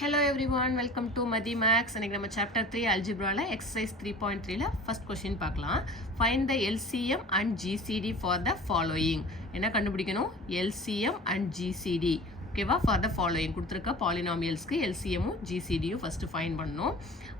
Hello everyone, welcome to Madhi Max. And நம்ம chapter 3 algebra ல exercise 3.3 ல first question பார்க்கலாம். Find the LCM and GCD for the following. என்ன கண்டுபிடிக்கணும்? LCM and GCD. ஓகேவா? For the following கொடுத்திருக்க polynomialsக்கு LCM உம் GCD உம் first find பண்ணணும்.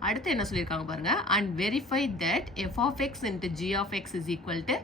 அடுத்து என்ன சொல்லிருக்காங்க பாருங்க. And verify that f of x into g of x is equal to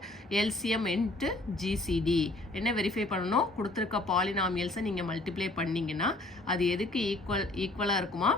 LCM into GCD. என்ன வெரிஃபை பண்ணணும்? கொடுத்திருக்க polynomials நீங்க மல்டிப்ளை பண்ணீங்கன்னா அது எதுக்கு ஈக்குவலா இருக்குமா?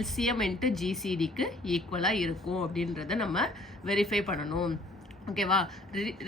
LCM into GCDக்கு ஈக்குவலா இருக்கும் அப்படின்றத நம்ம வெரிஃபை பண்ணணும். ஓகேவா?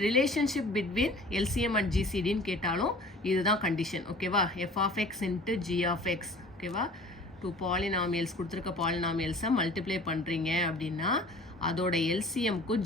ரிலேஷன்ஷிப் பிட்வீன் LCM and GCDன்னு கேட்டாலும் இதுதான் கண்டிஷன். ஓகேவா? f of x into g of x. ஓகேவா? டூ பாலினாமியல்ஸ் கொடுத்துருக்க பாலினாமியல்ஸை மல்டிப்ளை பண்ணுறீங்க அப்படின்னா அதோட எல்சிஎம்க்கும்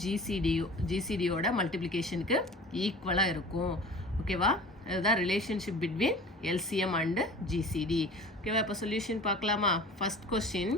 ஜிசிடியோட மல்டிப்ளிகேஷனுக்கு ஈக்குவலாக இருக்கும். ஓகேவா? அதுதான் relationship between LCM and GCD. ஓகேவா? இப்போ சொல்யூஷன் பார்க்கலாமா? First question.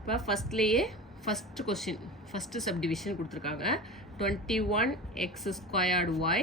இப்போ ஃபஸ்ட்லேயே ஃபஸ்ட்டு சப்டிவிஷன் கொடுத்துருக்காங்க. 21x squared y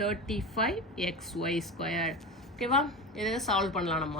35xy squared. ஓகேவா? இதை சால்வ் பண்ணலாம் நம்ம.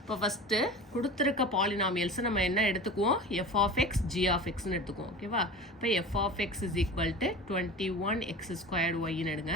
இப்போ ஃபஸ்ட்டு கொடுத்துருக்க பாலினாமியல்ஸை நம்ம என்ன எடுத்துக்குவோம்? f of x, g of xன்னு எடுத்துக்குவோம். ஓகேவா? இப்போ f of x is equal to 21x squared yன்னு எடுங்க.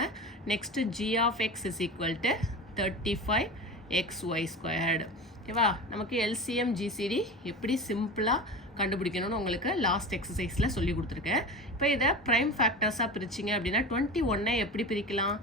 Next g of x is equal to 35xy squared. ஓகேவா? நமக்கு LCM GCD எப்படி சிம்பிளாக கண்டுபிடிக்கணும்னு உங்களுக்கு லாஸ்ட் எக்ஸசைஸில் சொல்லி கொடுத்துருக்கேன். இப்போ இதை ப்ரைம் ஃபேக்டர்ஸாக பிரிச்சிங்க அப்படின்னா 21 எப்படி பிரிக்கலாம்?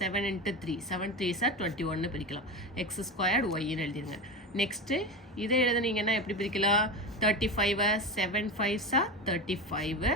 7 into 3 7 3s 21 பிரிக்கலாம். x squared yன்னு எழுதிருங்க. நெக்ஸ்ட்டு இதை எழுதுனீங்கன்னா எப்படி பிரிக்கலாம்? 35 7 5s 35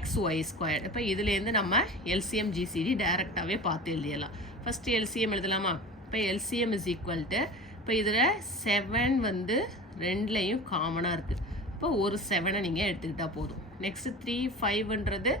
xy squared. இப்போ இதுலேருந்து நம்ம LCM GCD டைரெக்டாகவே பார்த்து எழுதிடலாம். ஃபஸ்ட்டு LCM எழுதலாமா? இப்போ LCM is equal to, இப்போ இதில் 7 வந்து ரெண்டுலேயும் காமனாக இருக்குது. இப்போ ஒரு 7 நீங்கள் எடுத்துக்கிட்டால் போதும். நெக்ஸ்ட்டு 3 5ன்றது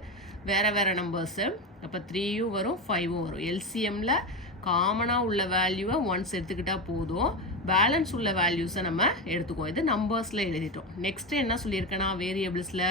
வேறு நம்பர்ஸு. அப்போ 3யும் வரும் 5ம் வரும். எல்சிஎம்மில் காமனாக உள்ள வேல்யூவை ஒன்ஸ் எடுத்துக்கிட்டால் போதும். பேலன்ஸ் உள்ள வேல்யூஸை நம்ம எடுத்துக்குவோம். இது நம்பர்ஸில் எழுதிட்டோம். நெக்ஸ்ட்டு என்ன சொல்லியிருக்கேன்னா வேரியபிள்ஸில்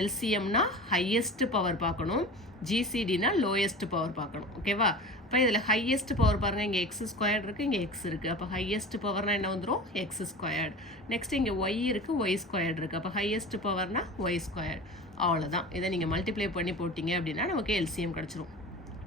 எல்சிஎம்னா ஹையஸ்ட் பவர் பார்க்கணும், ஜிசிடினா லோயஸ்ட் பவர் பார்க்கணும். ஓகேவா? இப்போ இதில் ஹையஸ்ட் பவர் பாருங்கள், இங்கே எக்ஸ் ஸ்கொயர்டு இருக்குது, இங்கே எக்ஸ் இருக்குது. அப்போ ஹையஸ்ட் பவர்னால் என்ன வந்துடும்? X squared. நெக்ஸ்ட் இங்கே ஒய் இருக்குது, ஒய் ஸ்கொயர்டு இருக்குது. அப்போ ஹையஸ்ட் பவர்னால் ஒய் ஸ்கொயர்டு. அவ்வளோதான். இதை நீங்கள் மல்டிப்ளை பண்ணி போட்டிங்க அப்படின்னா நமக்கு எல்சிஎம் கிடச்சிரும்.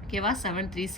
ஓகேவா? 7 3s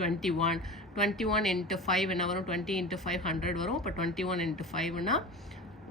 21. 21 into 5 என்ன வரும்? 20 into 5 100 வரும். இப்போ 21 into 5னா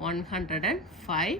105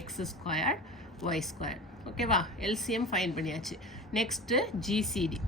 எக்ஸ் ஸ்கொயர்டு ஒய் ஸ்கொயர்டு. ஓகேவா? எல்சிஎம் ஃபைன் பண்ணியாச்சு. Next GCD.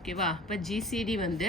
ஓகேவா? இப்போ ஜிசிடி வந்து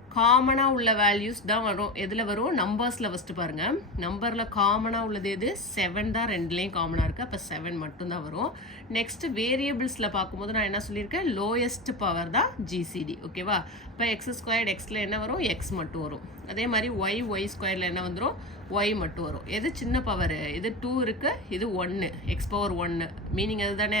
காமனாக உள்ள வேல்யூஸ் தான் வரும். எதில் வரும்? நம்பர்ஸில் ஃபஸ்ட்டு பாருங்கள். நம்பரில் காமனாக உள்ளது எது? 7 தான் ரெண்டுலேயும் காமனாக இருக்குது. அப்போ 7 மட்டும்தான் வரும். நெக்ஸ்ட்டு வேரியபிள்ஸில் பார்க்கும்போது நான் என்ன சொல்லியிருக்கேன்? லோயஸ்ட் பவர் தான் ஜிசிடி. ஓகேவா? இப்போ எக்ஸ் ஸ்கொயர்டு எக்ஸில் என்ன வரும்? எக்ஸ் மட்டும் வரும். அதே மாதிரி ஒய் ஸ்கொயரில் என்ன வந்துடும்? ஒய் மட்டும் வரும். எது சின்ன பவர்? இது 2 இருக்குது, இது 1, எக்ஸ் பவர் 1. மீனிங் அது தானே?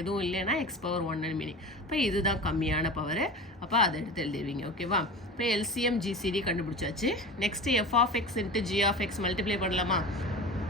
எதுவும் இல்லைன்னா எக்ஸ் பவர் 1 மீனிங். இப்போ இதுதான் கம்மியான பவர். அப்போ அதை எடுத்து எழுதிடுவீங்க. ஓகேவா? இப்போ எல்சிஎம் ஜிசிடி கண்டுபிடிச்சாச்சு. Next f of x into g of x multiply பண்ணலாமா?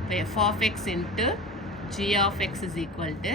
இப்போ f of x into g of x is equal to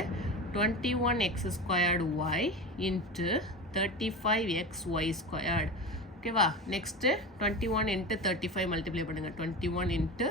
21x squared y into 35xy squared. ஓகேவா? நெக்ஸ்ட்டு 21 into 35 மல்டிப்ளை பண்ணுங்கள். 21 into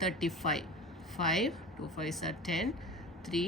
35 5 2 5s 10 3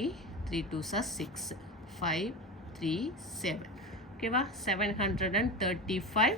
3 2s 6 5 3 7. ஓகேவா? 735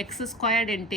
x squared into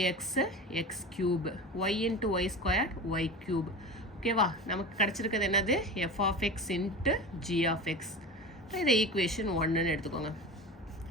x cube, y into y squared y cube. ஓகேவா? நமக்கு கிடச்சிருக்கிறது என்னது? F of x into g of x. இதை equation 1ன்னு எடுத்துக்கோங்க.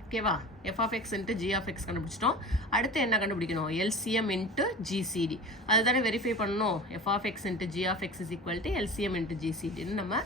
ஓகேவா? F of x into g of x கண்டுபிடிச்சிட்டோம். அடுத்து என்ன கண்டுபிடிக்கணும்? LCM into GCD. அதுதானே வெரிஃபை பண்ணணும். F of x into g of x is equal to LCM into ஜிசிடின்னு நம்ம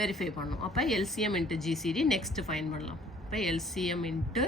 வெரிஃபை பண்ணணும். அப்போ LCM into GCD next fine பண்ணலாம். இப்போ LCM into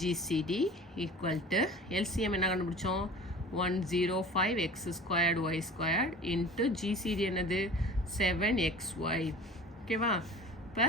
GCD equal to LCM என்ன கண்டுபிடிச்சோம்? 105 x squared y squared into GCD என்னது? 7xy. ஓகேவா? இப்போ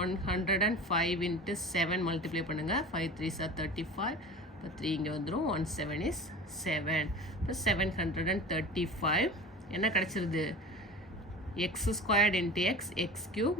105 into 7 மல்டிப்ளை பண்ணுங்கள். 5 3s 35. இப்போ 3 இங்கே வந்துடும். 17 is 7. இப்போ 735 என்ன கிடச்சிருது? X squared into x cube,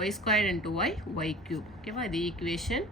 y squared into y cube. ஓகேவா? இது ஈக்குவேஷன்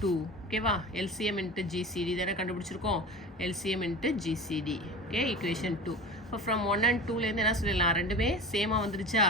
2. ஓகேவா? எல்சிஎம் இன்ட்டு ஜிசிடி தானே கண்டுபிடிச்சிருக்கோம். LCM into GCD. Okay, equation 2. இப்போ from 1 and 2லேருந்து என்ன சொல்லிடலாம், ரெண்டுமே சேமாக வந்துருச்சா.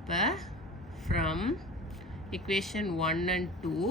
இப்போ from equation 1 and 2,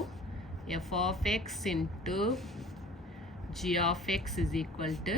f of x into g of x is equal to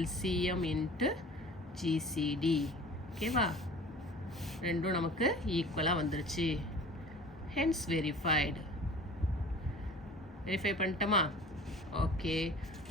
LCM into GCD. ஓகேவா, ரெண்டும் நமக்கு ஈக்குவலாக வந்துருச்சு. hence verified. வெரிஃபை பண்ணிட்டோமா? ஓகே,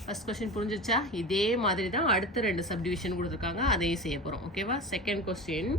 ஃபஸ்ட் கொஸ்டின் புரிஞ்சிச்சா? இதே மாதிரி தான் அடுத்த ரெண்டு சப்டிவிஷன் கொடுத்துருக்காங்க, அதையும் செய்ய போகிறோம். ஓகேவா, second question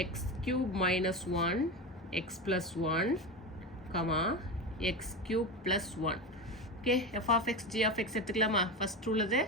x cube minus 1 x plus 1 comma x cube plus 1. Okay, f of x g of x எடுத்துக்கலாமா? ஃபஸ்ட் உள்ளது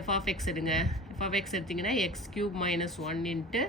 எஃப் ஆஃப் எக்ஸ் எடுங்க. எஃப் ஆஃப் எக்ஸ் எடுத்திங்கன்னா x cube minus 1 into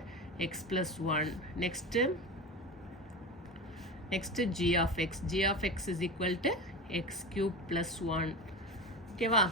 x plus 1. Next g of x. g of x is equal to x cube plus 1. ஓகேவா,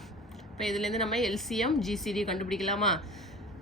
இப்போ இதுலேருந்து நம்ம LCM GCD கண்டுபிடிக்கலாமா?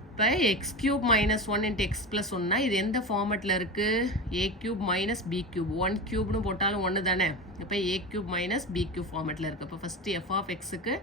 இப்போ x cube minus 1 into x plus 1னா இது எந்த ஃபார்மெட்டில் இருக்குது? A cube minus b cube. 1 கியூப்னு போட்டாலும் 1 தானே. இப்போ a cube minus b cube ஃபார்மெட்டில் இருக்குது. இப்போ ஃபஸ்ட்டு எஃப் ஆஃப் எக்ஸுக்கு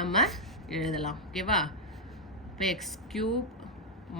நம்ம எழுதலாம். ஓகேவா, இப்போ x cube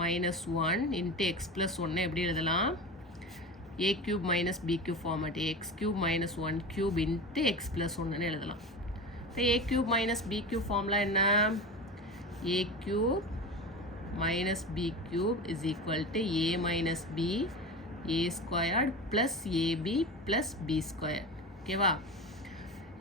minus 1 into x plus 1 எப்படி எழுதலாம்? a cube minus b cube format, x cube minus 1 cube into x plus 1 எழுதலாம். இப்போ a cube minus b cube formula என்ன? a cube minus b cube is equal to a minus b a squared plus ab plus b squared. ஓகேவா,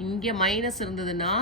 இங்கே minus இருந்ததுன்னா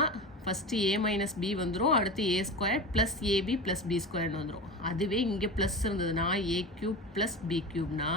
first a minus b வந்துடும், அடுத்து a squared plus ab plus b squared வந்துடும். அதுவே இங்கே plus இருந்ததுன்னா a cube plus b cubeனா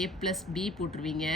a plus b போட்டுருவீங்க,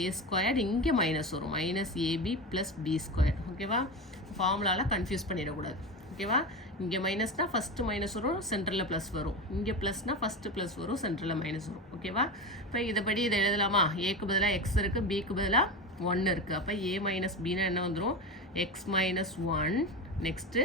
a squared இங்கே மைனஸ் வரும், minus ab plus b squared. ஓகேவா, ஃபார்முலாவில் கன்ஃபியூஸ் பண்ணிடக்கூடாது. ஓகேவா, இங்கே மைனஸ்னால் ஃபஸ்ட்டு மைனஸ் வரும், சென்டரில் ப்ளஸ் வரும். இங்கே ப்ளஸ்னால் ஃபஸ்ட்டு ப்ளஸ் வரும், சென்டரில் மைனஸ் வரும். ஓகேவா, இப்போ இதைப்படி இதை எழுதலாமா? ஏக்கு பதிலாக எக்ஸ் இருக்குது, பிக்கு பதிலாக 1 இருக்குது. அப்போ a மைனஸ் பின்னா என்ன வந்துடும்? X minus 1. Next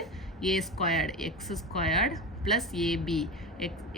a squared, x squared plus ab,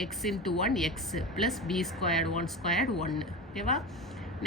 x into 1 x plus b squared 1 squared 1. ஓகேவா,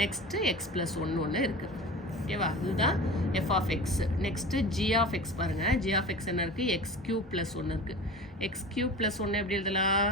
நெக்ஸ்ட்டு எக்ஸ் ப்ளஸ் 1 இருக்குது. ஓகேவா, இதுதான் f of x. Next g of x பாருங்கள். ஜி ஆஃப் எக்ஸ் என்ன இருக்குது? எக்ஸ் கியூப் ப்ளஸ் 1 இருக்குது. X cube plus 1 எப்படி எழுதலாம்?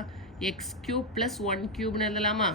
எக்ஸ் கியூப் ப்ளஸ் 1 கியூப்னு எழுதலாமா?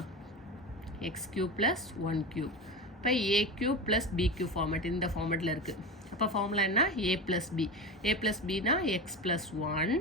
X cube plus 1 cube. இப்போ a cube plus b cube format இந்த ஃபார்மேட்டில் இருக்குது. அப்போ ஃபார்முலா என்ன? A plus b. A plus பினா x plus 1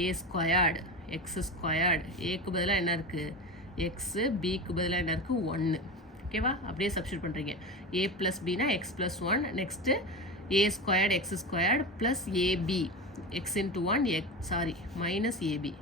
a squared x squared. ஏக்கு பதிலாக என்ன இருக்குது? எக்ஸு, பிக்கு பதிலாக என்ன இருக்குது? 1. ஓகேவா, அப்படியே சப்ஸ்டியூட் பண்ணுறீங்க. ஏ ப்ளஸ் பினா x plus 1. Next a squared x squared plus ab x into 1 minus ab.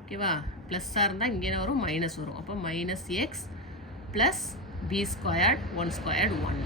ஓகேவா, ப்ளஸ்ஸாக இருந்தால் இங்கே என்ன வரும்? மைனஸ் வரும். அப்போ minus x plus b squared 1 squared 1.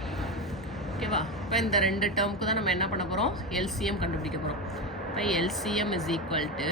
ஓகேவா, இப்போ இந்த ரெண்டு டேர்முக்கு தான் நம்ம என்ன பண்ண போகிறோம்? எல்சிஎம் கண்டுபிடிக்க போகிறோம். இப்போ எல்சிஎம் இஸ் ஈக்குவல் டு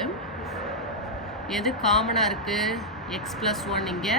எது காமனாக இருக்குது? எக்ஸ் ப்ளஸ் 1 இங்கே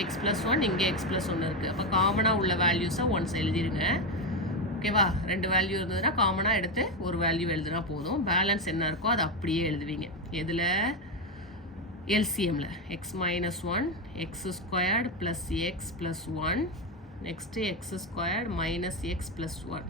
எக்ஸ் ப்ளஸ் 1 இங்கே எக்ஸ் ப்ளஸ் 1 இருக்குது. அப்போ காமனாக உள்ள வேல்யூஸை ஒன்ஸ் எழுதிடுங்க. ஓகேவா, ரெண்டு வேல்யூ இருந்ததுன்னா காமனாக எடுத்து ஒரு வேல்யூ எழுதுனா போதும். பேலன்ஸ் என்ன இருக்கோ அதை அப்படியே எழுதுவீங்க. எதில்? எல்சிஎம்மில் x minus 1 x squared plus x plus 1 next x squared minus x plus 1.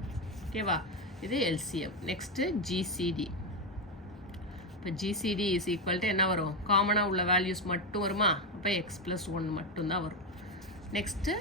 ஓகேவா, இது எல்சிஎம். Next GCD. இப்போ ஜிசிடி இஸ் ஈக்குவல் டு என்ன வரும்? காமனாக உள்ள வேல்யூஸ் மட்டும் வருமா? அப்போ எக்ஸ் ப்ளஸ் 1 மட்டும்தான் வரும். நெக்ஸ்ட்டு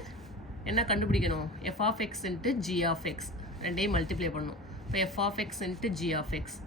என்ன கண்டுபிடிக்கணும்? F of x into g of x ரெண்டையும் மல்டிப்ளை பண்ணணும். இப்போ f of x into g of x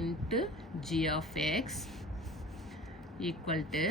into g of x equal to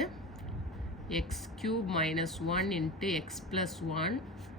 x cube minus 1 into x plus 1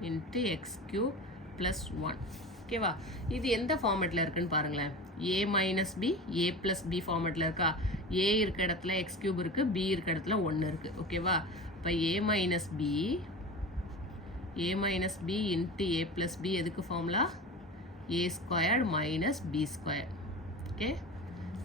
into x cube plus 1. ஓகேவா, இது எந்த ஃபார்மேட்டில் இருக்குன்னு பாருங்களேன். A minus b a plus b ஃபார்மேட்டில் இருக்கா? ஏ இருக்க இடத்துல எக்ஸ் கியூப் இருக்குது, பி இருக்க இடத்துல 1 இருக்குது. ஓகேவா, இப்போ a minus b into a plus b எதுக்கு formula? A squared minus b square. Okay,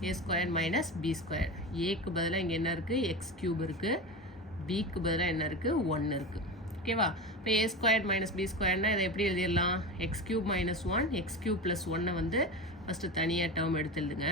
a squared minus b square. ஏக்கு பதிலாக இங்கே என்ன இருக்குது? எக்ஸ் கியூப் இருக்குது, பிக்கு பதிலாக என்ன இருக்குது? 1 இருக்குது. ஓகேவா, இப்போ ஏ ஸ்கொயர்டு மைனஸ் பி ஸ்கொயர்னா இதை எப்படி எழுதிடலாம்? X cube minus 1 X cube plus 1 வந்து ஃபஸ்ட்டு தனியாக டேர்ம் எடுத்து எழுதுங்க.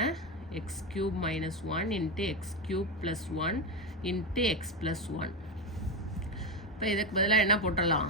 X cube minus 1 into x cube plus 1 into x plus 1. இப்போ இதுக்கு பதிலாக என்ன போட்டுடலாம்?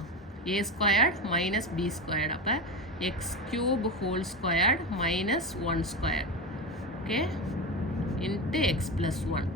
ஏ ஸ்கொயர்டு மைனஸ் பி ஸ்கொயர்டு. அப்போ x cube whole squared minus 1 squared. Okay, into x plus 1.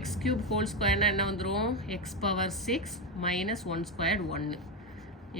x cube whole squared என்ன வந்துரும் x power 6 minus 1 squared 1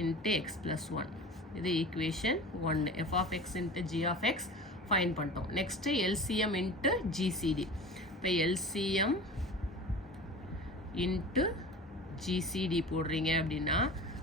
into x plus 1. இது equation 1. f of x into g of x find பண்ணிட்டோம். next LCM into GCD. இப்போ LCM into GCD போடுறீங்க அப்படின்னா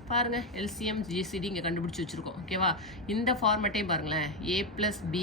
பாருங்க LCM GCD இங்கே கண்டுபிடிச்சி வச்சுருக்கோம். ஓகேவா, இந்த ஃபார்மேட்டையும் பாருங்களேன். a plus b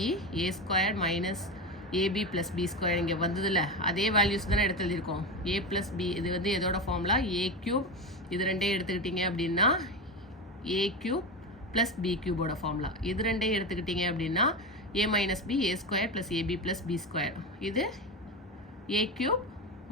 a squared minus ab plus b squared இங்கே வந்ததில்ல, அதே வேல்யூஸ் தானே எடுத்து எழுதியிருக்கோம். a plus b இது வந்து எதோட ஃபார்முலா a cube, இது ரெண்டே எடுத்துக்கிட்டீங்க அப்படின்னா a cube plus b cube formula. இது ரெண்டே எடுத்துக்கிட்டீங்க அப்படின்னா a minus b a squared plus ab plus b squared. இது a cube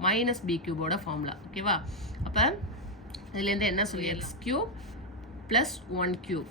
minus b cube formula. ஓகேவா, அப்போ இதுலேருந்து என்ன சொல்லி x cube plus 1 cube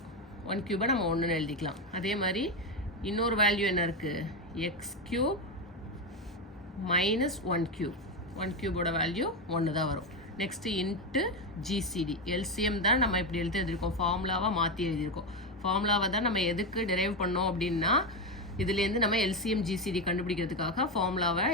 1 cube நம்ம ஒன்றுன்னு எழுதிக்கலாம். அதே மாதிரி இன்னொரு வேல்யூ என்ன இருக்குது, x cube minus 1 cube 1 cube value 1 தான் வரும். நெக்ஸ்ட்டு இன்ட்டு GCD LCM தான் நம்ம இப்படி எழுதியிருக்கோம், ஃபார்முலாவாக மாற்றி எழுதியிருக்கோம். ஃபார்முலாவை தான் நம்ம எதுக்கு டிரைவ் பண்ணோம் அப்படின்னா இதுலேருந்து நம்ம LCM GCD கண்டுபிடிக்கிறதுக்காக ஃபார்முலாவை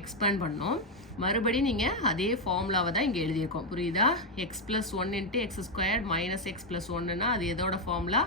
எக்ஸ்பேண்ட் பண்ணோம். மறுபடியும் நீங்கள் அதே ஃபார்முலாவை தான் இங்கே எழுதியிருக்கோம். புரியுதா, x plus 1 into x squared minus x plus 1னா அது எதோட ஃபார்முலா,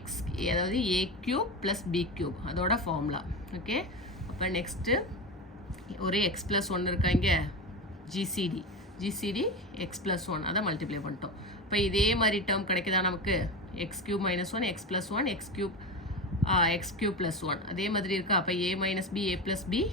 x அதாவது a cube plus b cube அதோட ஃபார்முலா. ஓகே, அப்போ நெக்ஸ்ட்டு ஒரு x plus 1 இருக்கா இங்கே GCD x plus 1 அதை மல்டிப்ளை பண்ணிட்டோம். இப்போ இதே மாதிரி டேர்ம் கிடைக்குதா நமக்கு, x cube minus 1 x plus 1 x cube plus 1 அதே மாதிரி இருக்கா. அப்போ a minus b a plus b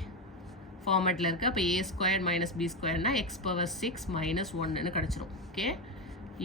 ஃபார்மேட்டில் இருக்குது. அப்போ a squared minus b squaredனா x power 6 minus 1ன்னு கிடச்சிரும். Okay,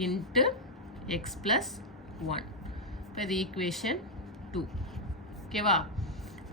into x plus 1. இப்போ இது ஈக்குவேஷன் 2. ஓகேவா,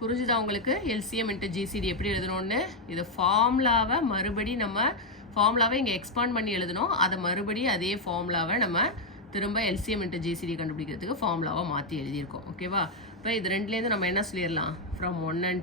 புரிஞ்சுதா உங்களுக்கு LCM இன்ட்டு GCD எப்படி எழுதணும்னு. இது ஃபார்முலாவை மறுபடி நம்ம ஃபார்முலாவை இங்கே எக்ஸ்பாண்ட் பண்ணி எழுதணும், அதை மறுபடியும் அதே ஃபார்முலாவை நம்ம திரும்ப LCM இன்ட்டு GCD கண்டுபிடிக்கிறதுக்கு ஃபார்முலாவை மாற்றி எழுதியிருக்கோம். ஓகேவா, இப்போ இது ரெண்டுலேருந்து நம்ம என்ன சொல்லிடலாம், ஃப்ரம் 1 and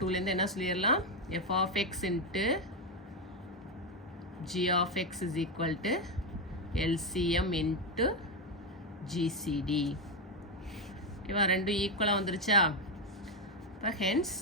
2லேருந்து என்ன சொல்லிடலாம், f of x into g of x is equal to LCM into GCD. ஓகேவா, ரெண்டும் ஈக்குவலாக வந்துருச்சா. இப்போ hence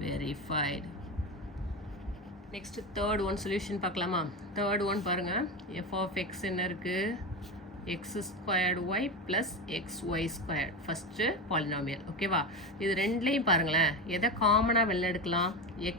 verified. Next third one solution பார்க்கலாமா. தேர்ட் ஒன் பாருங்கள், f of x என்ன இருக்குது, x squared y plus xy squared first polynomial. ஓகேவா, இது ரெண்டுலேயும் பாருங்களேன் எதை காமனாக வெளில எடுக்கலாம்,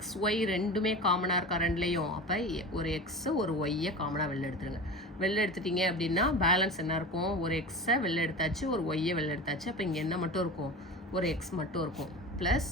xy ரெண்டுமே காமனாக இருக்கா ரெண்டுலேயும். அப்போ ஒரு எக்ஸு ஒரு ஒய்யை காமனாக வெளில எடுத்துருங்க. வெளில எடுத்துட்டிங்க அப்படின்னா பேலன்ஸ் என்ன இருக்கும், ஒரு எக்ஸை வெளில எடுத்தாச்சு ஒரு ஒய்யை வெளில எடுத்தாச்சு. அப்போ இங்கே என்ன மட்டும் இருக்கும், ஒரு எக்ஸ் மட்டும் இருக்கும். ப்ளஸ்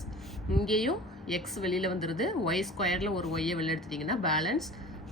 இங்கேயும் எக்ஸ் வெளியில் வந்துடுது, ஒய் ஸ்கொயரில் ஒரு ஒய்யை வெளில எடுத்துட்டிங்கன்னா பேலன்ஸ்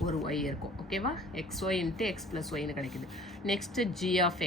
ஒரு ஒய் இருக்கும். ஓகேவா, xy இன்ட்டு x ப்ளஸ் ஒய்னு கிடைக்குது. நெக்ஸ்ட்டு g of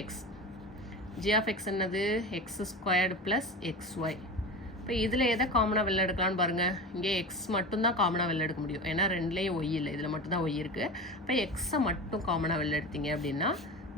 x என்னது, x ஸ்கொயர்டு ப்ளஸ் xy. இப்போ இதில் எதை காமனாக வெளில எடுக்கலான்னு பாருங்கள். இங்கே எக்ஸ் மட்டும்தான் காமனாக வெளில எடுக்க முடியும், ஏன்னா ரெண்டுலேயும் ஒய் இல்லை, இதில் மட்டும்தான் ஒய் இருக்குது. இப்போ எக்ஸை மட்டும் காமனாக வெளில எடுத்தீங்க அப்படின்னா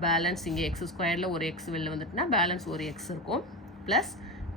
பேலன்ஸ் இங்கே எக்ஸ் ஸ்கொயரில் ஒரு எக்ஸ் வெளில வந்துட்டுனா பேலன்ஸ் ஒரு எக்ஸ் இருக்கும், ப்ளஸ்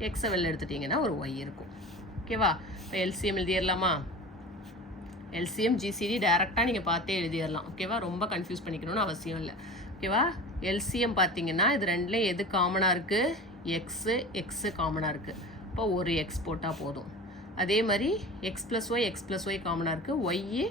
எக்ஸை வெளில எடுத்துட்டிங்கன்னா ஒரு ஒய் இருக்கும். ஓகேவா, இப்போ LCM எழுதிடலாமா. LCM GCD டேரெக்டாக நீங்கள் பார்த்தே எழுதிடலாம். ஓகேவா, ரொம்ப கன்ஃபியூஸ் பண்ணிக்கணும்னு அவசியம் இல்லை. ஓகேவா, LCM பார்த்தீங்கன்னா இது ரெண்டுலேயும் எது காமனாக இருக்குது, எக்ஸு காமனாக இருக்குது. இப்போ ஒரு எக்ஸ் போட்டால் போதும். அதே மாதிரி x ப்ளஸ் ஒய் காமனாக இருக்குது, ஒய்யே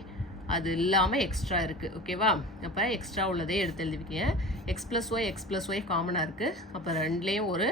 அது இல்லாமல் எக்ஸ்ட்ரா இருக்குது. ஓகேவா, அப்போ எக்ஸ்ட்ரா உள்ளதே எடுத்து எழுதிவிக்கீங்க. x ப்ளஸ் ஒய் காமனாக இருக்குது, அப்போ ரெண்டுலேயும் ஒரு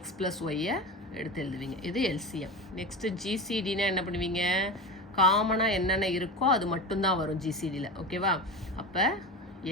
x ப்ளஸ் ஒய்யை எடுத்து எழுதுவீங்க. இது LCM. நெக்ஸ்ட்டு GCDனா என்ன பண்ணுவீங்க, காமனாக என்னென்ன இருக்கோ அது மட்டும்தான் வரும் GCDயில். ஓகேவா, அப்போ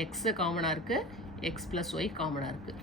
எக்ஸு காமனாக இருக்குது, x ப்ளஸ் ஒய் காமனாக இருக்குது,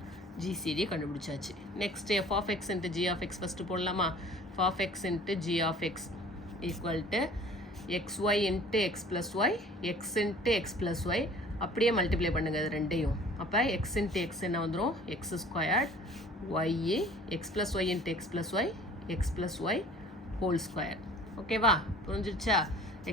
GCD கண்டுபிடிச்சாச்சு. Next f of x into g of x first போடலாமா. f of x into g of x equal to xy into x plus y, x into x plus y அப்படியே multiply பண்ணுங்கள் இது ரெண்டையும். அப்போ x into x என்ன வந்துடும், x squared, y x plus y into x plus y, x plus y whole square. ஓகேவா, புரிஞ்சிருச்சா,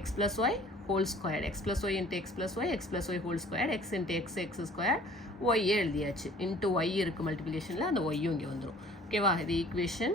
x plus y whole square, x plus y into x plus y, x plus y whole square, x into x square, ஒய்யே எழுதியாச்சு. Into Y இருக்குது மல்டிப்ளிகேஷனில், அந்த ஒய்யும் இங்கே வந்துடும். ஓகேவா, இது equation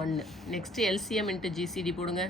1. Next LCM into GCD போடுங்க.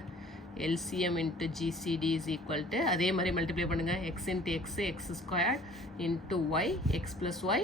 LCM into GCD is equal to அதே மாதிரி மல்டிப்ளை பண்ணுங்க x into x x squared into y x plus y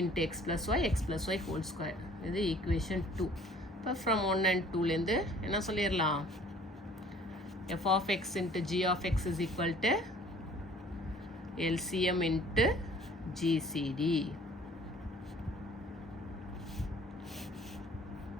into x plus y x plus y whole square. இது equation 2. இப்போ from 1 and 2லேருந்து என்ன சொல்லிடலாம்? f of x into g of x is equal to LCM into GCD.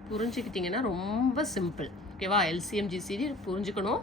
புரிஞ்சுக்கிட்டீங்கன்னா ரொம்ப simple. ஓகேவா? LCM GCD புரிஞ்சுக்கணும்.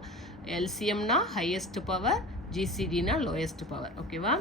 LCMனா highest power, GCDனா lowest power. ஓகேவா?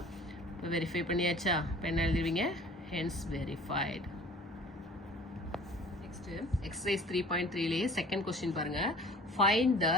இப்போ வெரிஃபை பண்ணியாச்சா? இப்போ என்ன எழுதுவீங்க? Hence verified. நெக்ஸ்ட் எக்ஸசைஸ் 3.3லேயே செகண்ட் கொஸ்டின் பாருங்க. Find the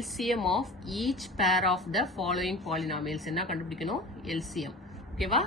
LCM of each pair of the following polynomials. என்ன கண்டுபிடிக்கணும்? LCM. ஓகேவா?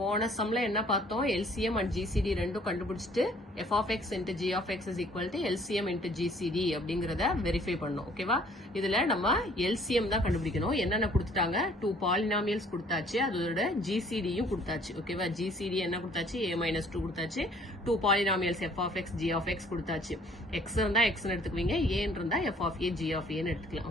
போன சம்ல என்ன பார்த்தோம்? LCM and GCD ரெண்டும் கண்டுபிடிச்சிட்டு f of x into g of x is equal to LCM into GCD அப்படிங்கறத வெரிஃபை பண்ணோம். ஓகேவா? இதுல நம்ம LCM தான் கண்டுபிடிக்கணும். என்னென்ன கொடுத்துட்டாங்க? 2 பாலினாமியல்ஸ் கொடுத்தாச்சு, அதோட GCDயும் கொடுத்தாச்சு. ஓகேவா? GCD என்ன கொடுத்தாச்சு? a-2 கொடுத்தாச்சு. 2 polynomials f of x g of x கொடுத்தாச்சு. x இருந்தா x ன்னு எடுத்துக்குவீங்க, a இருந்தா f of a g of a ன்னு எடுத்துக்கலாம்.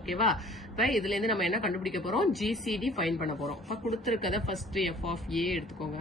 ஓகேவா? இப்போ இதுல இருந்து நம்ம என்ன கண்டுபிடிக்க போறோம்? GCD ஃபைண்ட் பண்ண போறோம். இப்போ கொடுத்திருக்கத ஃபர்ஸ்ட் f of a எடுத்துக்கோங்க.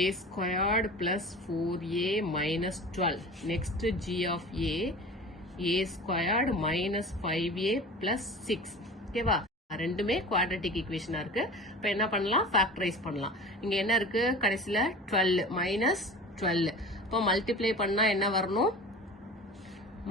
a squared plus 4a minus 12. Next g of a squared minus 5a plus 6. ஓகேவா? ரெண்டுமே குவாட்ரட்டிக் ஈக்குவேஷனா இருக்கு. இப்போ என்ன பண்ணலாம்? ஃபேக்டரைஸ் பண்ணலாம். இங்க என்ன இருக்கு? கடைசில 12 minus 12. இப்போ மல்டிப்ளை பண்ணா என்ன வரணும்?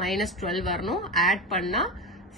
minus 12 வரணும். ஆட் பண்ணா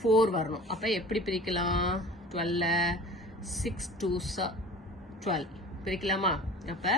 4 வரணும். அப்ப எப்படி பிரிக்கலாம்? 12 6 2s 12 பிரிக்கலாமா? அப்ப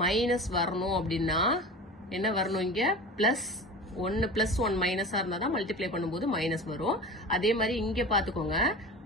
மைனஸ் வரணும் அப்படின்னா என்ன வரணும்? இங்க பிளஸ் 1 பிளஸ் 1 மைனஸா இருந்தா தான் மல்டிப்ளை பண்ணும்போது மைனஸ் வரும். அதே மாதிரி இங்க பாத்துக்கோங்க,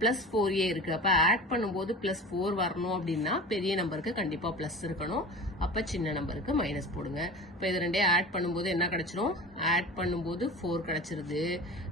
பிளஸ் 4a இருக்கு. அப்ப ஆட் பண்ணும்போது பிளஸ் 4 வரணும் அப்படின்னா பெரிய நம்பருக்கு கண்டிப்பா பிளஸ் இருக்கணும். அப்ப சின்ன நம்பருக்கு மைனஸ் போடுங்க. இப்ப இது ரெண்டே ஆட் பண்ணும்போது என்ன கிடைச்சிரும்? ஆட் பண்ணும்போது 4 கிடைச்சிருது.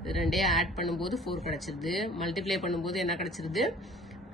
இது ரெண்டே ஆட் பண்ணும்போது 4 கிடைச்சிருது. மல்டிப்ளை பண்ணும்போது என்ன கிடைச்சிருது?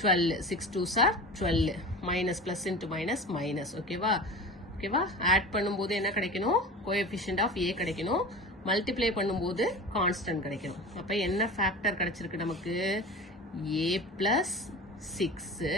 12 6 2s are 12 minus plus into minus minus. ஓகேவா? ஓகேவா? ஆட் பண்ணும்போது என்ன கிடைக்கணும்? கோஎஃபிஷியன்ட் ஆஃப் a கிடைக்கணும். மல்டிப்ளை பண்ணும்போது கான்ஸ்டன்ட் கிடைக்கணும். அப்ப என்ன ஃபேக்டர் கிடைச்சிருக்கு நமக்கு? a பிளஸ் 6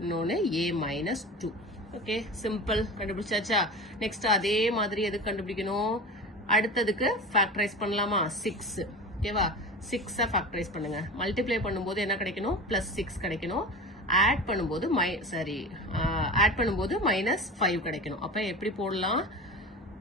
இன்னொன்னு a மைனஸ் 2. Okay, simple. கண்டுபிடிச்சாச்சா? நெக்ஸ்ட் அதே மாதிரி எது கண்டுபிடிக்கணும்? அடுத்ததுக்கு ஃபேக்டரைஸ் பண்ணலாமா? 6. ஓகேவா? 6 ஃபேக்டரைஸ் பண்ணுங்க. மல்டிப்ளை பண்ணும்போது என்ன கிடைக்கணும்? பிளஸ் 6 கிடைக்கணும். ஆட் பண்ணும்போது ஆட் பண்ணும்போது மைனஸ் 5 கிடைக்கணும். அப்ப எப்படி போடலாம்?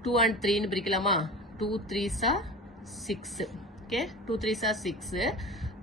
2 and 3 பிரிக்கலாமா? 2 3s are 6. Okay, 2 3s are 6.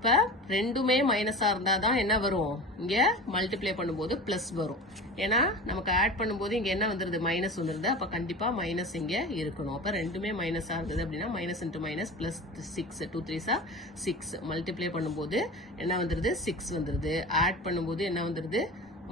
இப்ப ரெண்டுமே மைனஸா இருந்தா தான் என்ன வரும்? இங்க மல்டிப்ளை பண்ணும்போது பிளஸ் வரும். ஏன்னா நமக்கு ஆட் பண்ணும்போது இங்க என்ன வந்துருது? மைனஸ் வந்துருது. அப்ப கண்டிப்பா மைனஸ் இங்க இருக்கணும். அப்ப ரெண்டுமே மைனஸா இருந்தது அப்படின்னா minus into minus plus 6. 2 3s are 6. Multiply பண்ணும்போது என்ன வந்துருது? 6 வந்துருது. ஆட் பண்ணும்போது என்ன வந்துருது?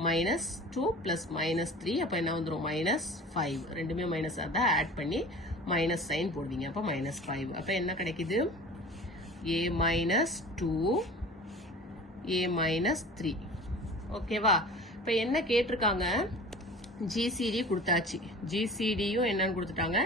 Minus 2 plus minus 3. அப்ப என்ன வந்துரும்? மைனஸ் 5. ரெண்டுமே மைனஸா இருந்தா ஆட் பண்ணி மைனஸ் சைன் போடுவீங்க. அப்ப மைனஸ் 5. அப்ப என்ன கிடைக்குது? a minus 2 a minus 3. ஓகேவா? இப்ப என்ன கேட்டிருக்காங்க? GCD கொடுத்தாச்சு. GCDயும் என்னன்னு கொடுத்துட்டாங்க?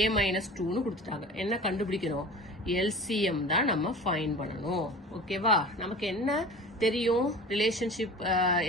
a minus 2னு கொடுத்துட்டாங்க. என்ன கண்டுபிடிக்கணும்? LCM தான் நம்ம ஃபைண்ட் பண்ணணும். ஓகேவா? நமக்கு என்ன தெரியும்? Relationship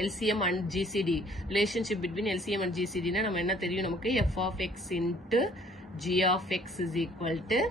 LCM and GCD. Relationship between LCM and GCD னா நம்ம என்ன தெரியும்? நமக்கு f of x into g of x is equal to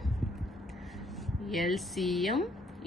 LCM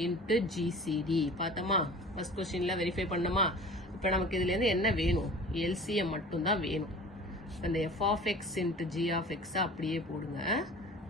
into GCD. பார்த்தோமா? ஃபர்ஸ்ட் क्वेश्चनல வெரிஃபை பண்ணோமா? இப்போ நமக்கு இதுல இருந்து என்ன வேணும்? LCM மட்டும் தான் வேணும். அந்த f of x into g of x அப்படியே போடுங்க.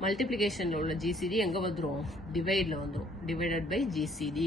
மல்டிப்ளிகேஷன்ல உள்ள GCD எங்க வந்துரும்? டிவைட்ல வந்துரும். Divided by GCD.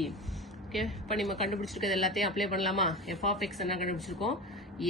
ஓகே, இப்போ நம்ம கண்டுபிடிச்சிருக்கிறது எல்லாத்தையும் அப்ளை பண்ணலாமா? f of x என்ன கண்டுபிடிச்சிருக்கோம்?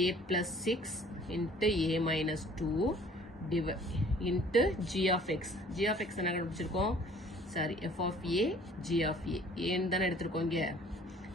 a plus 6 into a minus 2 into g of x. g of x என்ன கண்டுபிடிச்சிருக்கோம்? Sorry, f of a g of a ஏன்னு தானே எடுத்திருக்கோம். இங்க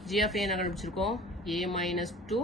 g of a என்ன கண்டுபிடிச்சிருக்கோம்? a minus 2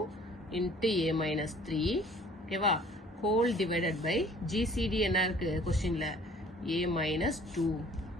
into a minus 3. ஓகேவா? ஹோல் டிவைடட் பை GCD என்ன இருக்கு கொஸ்டின்ல? a minus 2.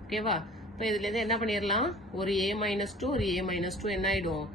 ஓகேவா? இப்போ இதுல இருந்து என்ன பண்ணிடலாம்? ஒரு a minus 2 ஒரு a minus 2 என்ன ஆயிடும்?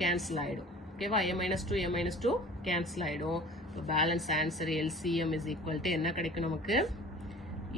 கேன்சல் ஆயிடும். ஓகேவா? a minus 2 a minus 2 cancel ஆயிடும். இப்போ balance answer LCM is equal to என்ன கிடைக்கும் நமக்கு?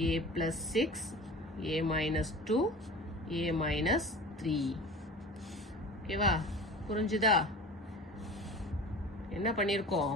a plus 6 a minus 2 a minus 3. ஓகேவா? புரிஞ்சுதா? என்ன பண்ணியிருக்கோம்,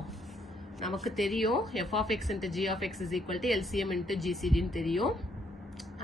நமக்கு தெரியும் f of x into g of x is equal to LCM into GCD ன்னு தெரியும்.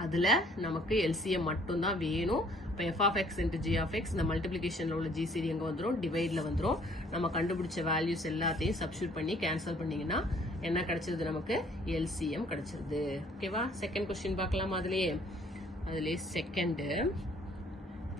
அதில் நமக்கு LCM மட்டும்தான் வேணும். இப்போ f of x into g of x இந்த மல்டிப்ளிகேஷனில் உள்ள GCD எங்கே வந்துடும், டிவைடில் வந்துடும். நம்ம கண்டுபிடிச்ச வேல்யூஸ் எல்லாத்தையும் சப்ஸ்டியூட் பண்ணி கேன்சல் பண்ணிங்கன்னா என்ன கிடைச்சிருது, நமக்கு LCM கிடைச்சிருது. ஓகேவா? செகண்ட் கொஸ்டின் பார்க்கலாம். அதுலேயே second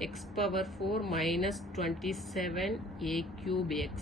x power 4 minus 27a cube x,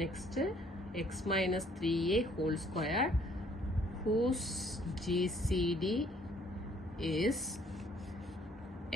next x minus 3a whole square whose GCD is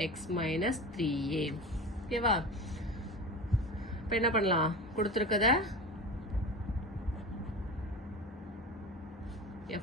x minus 3a. ஓகேவா? இப்போ என்ன பண்ணலாம், கொடுத்துருக்கத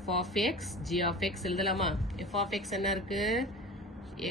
f of x g of x எழுதலாமா? f of x என்ன இருக்கு,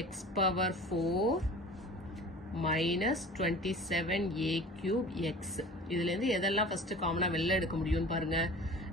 x power 4 minus 27a cube x. இதுலேருந்து எதெல்லாம் first காமனாக வெளில எடுக்க முடியும்னு பாருங்க.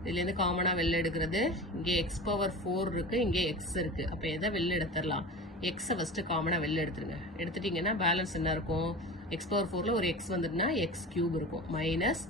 இதுலேருந்து காமனாக வெளில எடுக்கிறது, இங்கே எக்ஸ் பவர் 4 இருக்குது, இங்கே எக்ஸ் இருக்குது. அப்போ எதை வெளில எடுத்துடலாம், எக்ஸை ஃபஸ்ட்டு காமனாக வெளில எடுத்துருங்க. எடுத்துட்டிங்கன்னா பேலன்ஸ் என்ன இருக்கும், எக்ஸ் பவர் 4ல் ஒரு எக்ஸ் வந்துட்டுனா எக்ஸ் கியூப் இருக்கும். மைனஸ்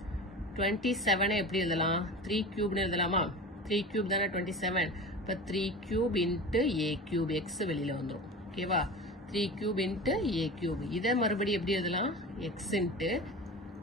27 எப்படி எழுதலாம், 3 கியூப்னு எழுதலாமா? 3 கியூப் தானே 27. இப்போ 3 cube into a cube, X வெளியில் வந்துடும். ஓகேவா? 3 கியூப் இன்ட்டு ஏ கியூப். இதை மறுபடியும் எப்படி எழுதலாம், எக்ஸ் இன்ட்டு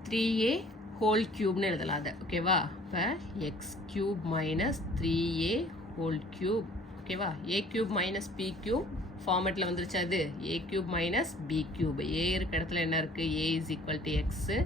3a ஹோல் கியூப்னு எழுதலாம் அதை. ஓகேவா? இப்போ x cube minus 3a whole cube. ஓகேவா? A cube minus b cube ஃபார்மேட்டில் வந்துருச்சா? அது a cube minus b cube. A இருக்க இடத்துல என்ன இருக்குது, a is equal to x,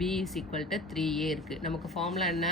b is equal to 3a இருக்குது. நமக்கு ஃபார்முலா என்ன,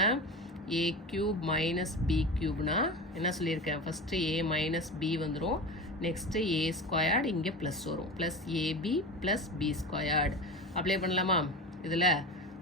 ஏ கியூப் மைனஸ் பி கியூப்னா என்ன சொல்லியிருக்கேன், ஃபஸ்ட்டு ஏ மைனஸ் பி வந்துடும். நெக்ஸ்ட்டு ஏ ஸ்கொயர்டு, இங்கே ப்ளஸ் வரும், plus ab plus b squared. Apply பண்ணலாமா? இதில்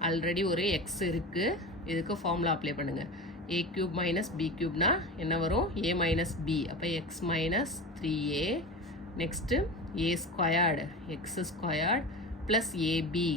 ஆல்ரெடி ஒரு எக்ஸ் இருக்குது, இதுக்கு ஃபார்முலா அப்ளை பண்ணுங்கள். ஏ கியூப் மைனஸ் பி கியூப்னா என்ன வரும், ஏ மைனஸ் பி. அப்போ x minus 3a, next a squared, x squared plus ab,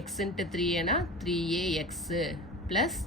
x into 3aனா 3a x plus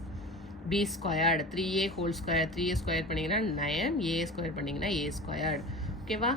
b squared, 3a whole square, 3a square பண்ணிங்கன்னா 9, a square பண்ணிங்கன்னா a squared. ஓகேவா?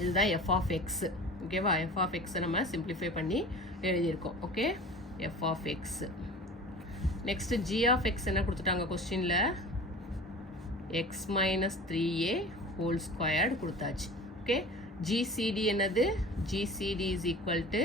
இதுதான் f of x. ஓகேவா? F of எக்ஸை நம்ம simplify பண்ணி எழுதியிருக்கோம். Okay, f of x. Next g of x என்ன கொடுத்துட்டாங்க கொஸ்டினில், X minus 3a whole squared கொடுத்தாச்சு. ஓகே, ஜிசிடி என்னது, ஜிசிடி இஸ் ஈக்குவல் டு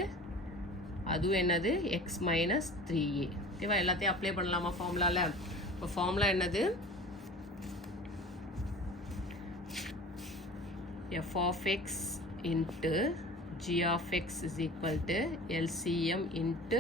அதுவும் என்னது, எக்ஸ் மைனஸ் 3a. ஓகேவா? எல்லாத்தையும் அப்ளை பண்ணலாமா ஃபார்முலாவில்? இப்போ ஃபார்முலா என்னது, f of x into g of x is equal to LCM into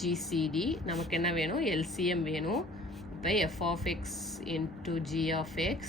GCD. நமக்கு என்ன வேணும், LCM வேணும். இப்போ f of x into g of x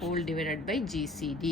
whole divided by GCD.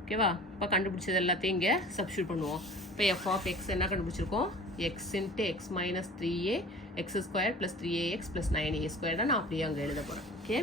ஓகேவா? இப்போ கண்டுபிடிச்சது எல்லாத்தையும் இங்கே சப்ஸ்டியூட் பண்ணுவோம். இப்போ f of x என்ன கண்டுபிடிச்சிருக்கோம், x into x minus 3a x square plus 3ax plus 9a square தான் நான் அப்படியே அங்கே எழுத போகிறேன். Okay,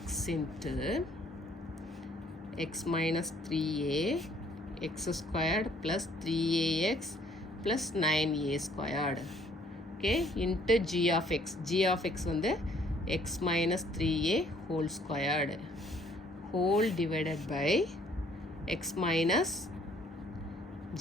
x into x minus 3a x squared plus 3ax plus 9a squared. Okay, into g of x. g of x வந்து x minus 3a whole squared whole divided by x minus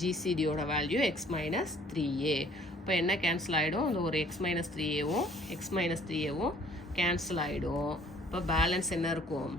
GCD ஓட value x minus 3a. இப்போ என்ன cancel ஆகிடும், அந்த ஒரு x minus 3aவும் x minus 3aவும் cancel ஆகிடும். இப்போ பேலன்ஸ் என்ன இருக்கும்,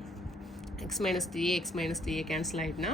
x minus 3a x minus 3a cancel ஆகிட்டுனா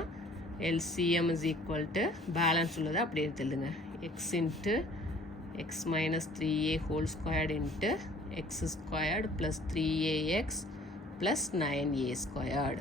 LCM is equal to balance உள்ளது அப்படியே எழுதுங்க, x into x minus 3a whole squared into x squared plus 3ax plus 9a squared.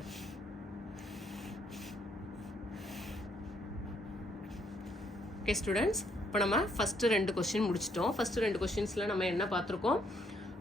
Okay students, இப்போ நம்ம ஃபஸ்ட்டு 2 கொஸ்டின் முடிச்சிட்டோம். First 2 கொஸ்டின்ஸில் நம்ம என்ன பார்த்துருக்கோம்,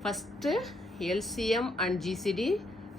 first LCM and GCD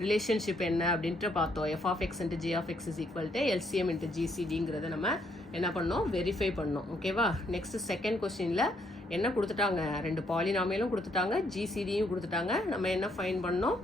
relationship என்ன அப்படின்ட்டு பார்த்தோம். f of x into g of x is equal to LCM into GCDங்கிறத நம்ம என்ன பண்ணோம், வெரிஃபை பண்ணோம். ஓகேவா? நெக்ஸ்ட் செகண்ட் கொஸ்டினில் என்ன கொடுத்துட்டாங்க, 2 பாலினாமியலும் கொடுத்துட்டாங்க, GCDயும் கொடுத்துட்டாங்க. நம்ம என்ன ஃபைன் பண்ணோம்,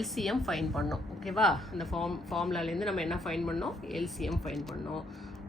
LCM ஃபைன் பண்ணோம். ஓகேவா? அந்த ஃபார்முலாலேருந்து நம்ம என்ன ஃபைன் பண்ணோம், LCM ஃபைன் பண்ணோம்.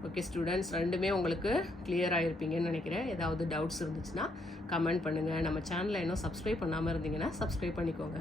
ஓகே ஸ்டூடெண்ட்ஸ், ரெண்டுமே உங்களுக்கு கிளியர் ஆகிருப்பீங்கன்னு நினைக்கிறேன். ஏதாவது டவுட்ஸ் இருந்துச்சுன்னா கமெண்ட் பண்ணுங்கள். நம்ம சேனலை இன்னும் சப்ஸ்கிரைப் பண்ணாமல் இருந்தீங்கன்னா சப்ஸ்கிரைப் பண்ணிக்கோங்க.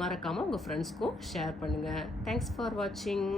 மறக்காமல் உங்கள் ஃப்ரெண்ட்ஸ்க்கும் ஷேர் பண்ணுங்கள். தேங்க்ஸ் ஃபார் வாட்சிங்.